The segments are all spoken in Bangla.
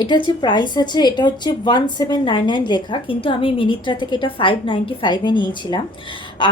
এটা যে প্রাইস আছে এটা হচ্ছে 1799 লেখা, কিন্তু আমি মিনিত্রা থেকে এটা 595-এ নিয়েছিলাম।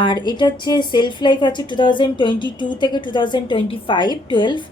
আর এটা হচ্ছে সেলফ লাইফ আছে 2022 থেকে 2025 12।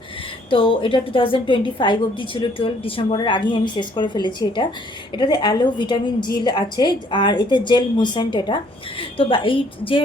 তো এটা 2025 অবধি ছিল, 12 ডিসেম্বরের আগেই আমি শেষ করে ফেলেছি এটা। এটাতে অ্যালো ভিটামিন জেল আছে, আর এতে জেল মুসেন্ট এটা। তো বা এই যে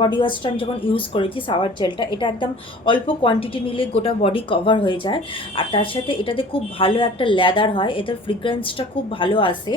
বডি ওয়াশটা আমি যখন ইউজ করেছি সাওয়ার জেলটা, এটা একদম অল্প কোয়ান্টিটি নিলে গোটা বডি কভার হয়ে যায়। আর তার সাথে এটাতে খুব ভালো একটা লেদার হয়, এটার ফ্রিগ্রেন্সটা খুব ভালো আসে।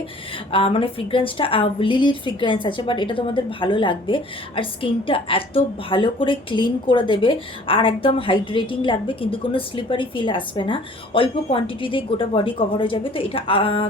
মানে ফ্রিগ্রেন্সটা লিলির ফ্রিগ্রেন্স আছে, বাট এটা তোমাদের ভালো লাগবে। আর স্কিনটা এত ভালো করে ক্লিন করে দেবে, আর একদম হাইড্রেটিং লাগবে, কিন্তু কোনো স্লিপারি ফিল আসবে না। অল্প কোয়ান্টিটিতে গোটা বডি কভার হয়ে যাবে। তো এটা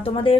তোমাদের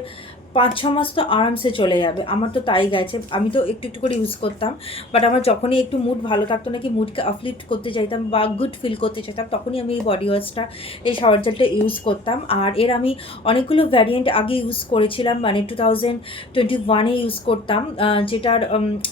5-6 মাস তো আরামসে চলে যাবে। আমার তো তাই গেছে, আমি তো একটু একটু করে ইউজ করতাম। বাট আমার যখনই একটু মুড ভালো থাকতো, নাকি মুডকে আপলিফ্ট করতে চাইতাম বা গুড ফিল করতে চাইতাম, তখনই আমি এই বডি ওয়াশটা, এই শাওয়ার জেলটা ইউজ করতাম। আর এর আমি অনেকগুলো ভ্যারিয়েন্ট আগে ইউজ করেছিলাম, মানে 2021-এ ইউজ করতাম, যেটার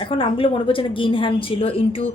এখন নামগুলো মনে পড়ছে না। গিনহ্যাম ছিল, ইন্টু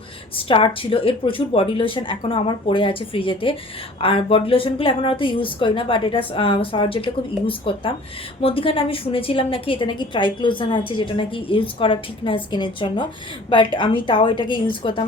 স্টার ছিল। এর প্রচুর বডি লোশন এখনও আমার পড়ে আছে ফ্রিজেতে। আর বডি লোশনগুলো এখন হয়তো ইউজ করি না, বাট এটা শাওয়ার জেলটা খুব ইউজ করতাম। মধ্যখানে আমি শুনেছিলাম নাকি এটা নাকি ট্রাইক্লোজান আছে, যেটা নাকি ইউজ করা ঠিক না স্কিনের জন্য, বাট আমি তাও এটাকে ইউজ করতাম।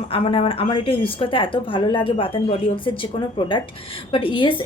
আমার এটা ইউজ করতে এত ভালো লাগে বাথ অ্যান্ড বডি ওয়ার্কসের যে কোনো প্রোডাক্ট। বাট ইয়েস,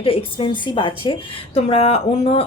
এটা এক্সপেন্সিভ আছে। তোমরা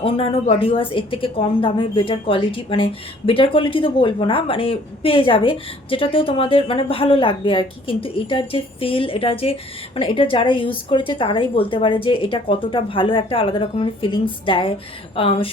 অন্যান্য বডি ওয়াশ এর থেকে কম দামে বেটার কোয়ালিটি, মানে বেটার কোয়ালিটি তো বলবো না, মানে পেয়ে যাবে, যেটাতেও তোমাদের মানে ভালো লাগবে আর কি। কিন্তু এটার যে ফিল, এটা যে মানে এটা যারা ইউজ করেছে তারাই বলতে পারে যে এটা কতটা ভালো একটা আলাদা রকমের ফিলিংস দেয়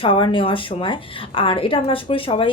শাওয়ার নেওয়ার সময়। আর এটা আমরা আশা করি সবাই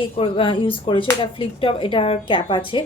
ইউজ করেছে। এটা ফ্লিপটপ, এটার ক্যাপ আছে।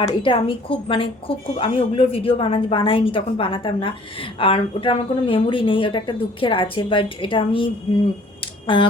আর এটা আমি খুব মানে খুব আমি ওগুলোর ভিডিও বানাইনি, তখন বানাতাম না। আর ওটা আমার কোনো মেমোরি নেই, ওটা একটা দুঃখের আছে। বাট এটা আমি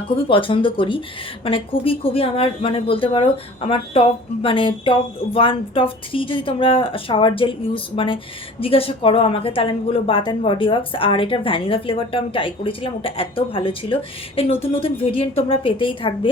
খুবই পছন্দ করি, মানে খুবই আমার মানে বলতে পারো আমার টপ, মানে টপ 3 যদি তোমরা শাওয়ার জেল ইউজ মানে জিজ্ঞাসা করো আমাকে, তাহলে আমি বলবো বাথ অ্যান্ড বডি ওয়ার্কস। আর এটা ভ্যানিলা ফ্লেভারটা আমি ট্রাই করেছিলাম, ওটা এত ভালো ছিল। এর নতুন নতুন ভেরিয়েন্ট তোমরা পেতেই থাকবে।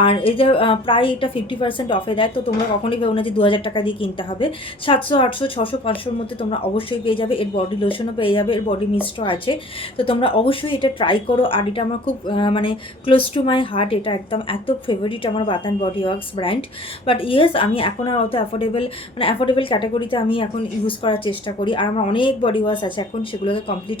আর এই যে প্রায় এটা 50% অফে দেয়, তো তোমরা কখনোই ভেবো না যে 2000 টাকা দিয়ে কিনতে হবে। 700, 800, 600, 500-র মধ্যে তোমরা অবশ্যই পেয়ে যাবে। এর বডি লোশনও পেয়ে যাবে, এর বডি মিস্টও আছে। তো তোমরা অবশ্যই এটা ট্রাই করো। আর এটা আমার খুব মানে ক্লোজ টু মাই হার্ট, এটা একদম এত ফেভারিট আমার Bath and Body Works brand. But yes, আমি এখন আর অত অ্যাফোর্ডেবল ক্যাটাগরিতে আমি এখন ইউজ করার চেষ্টা করি। আর আমার অনেক বডি ওয়াশ আছে এখন, সেগুলোকে কমপ্লিট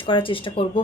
করার চেষ্টা করব।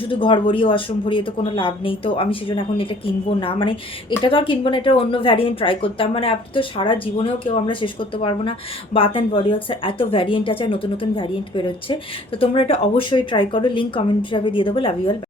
শুধু ঘর ভরিয়ে ওয়াশরুম ভরিয়ে তো কোনো লাভ নেই, তো আমি সেজন্য এখন এটা কিনবো না। মানে এটা তো আর কিনবো না, এটার অন্য ভ্যারিয়েন্ট ট্রাই করতাম। মানে আপনি তো সারা জীবনেও কেউ আমরা শেষ করতে পারবো না বাথ অ্যান্ড বডি ওয়ার্কসের এত ভ্যারিয়েন্ট আছে, নতুন নতুন ভ্যারিয়েন্ট বেরোচ্ছে। তো তোমরা এটা অবশ্যই ট্রাই করো, লিঙ্ক কমেন্ট হিসাবে দিয়ে দেবো। Love you all.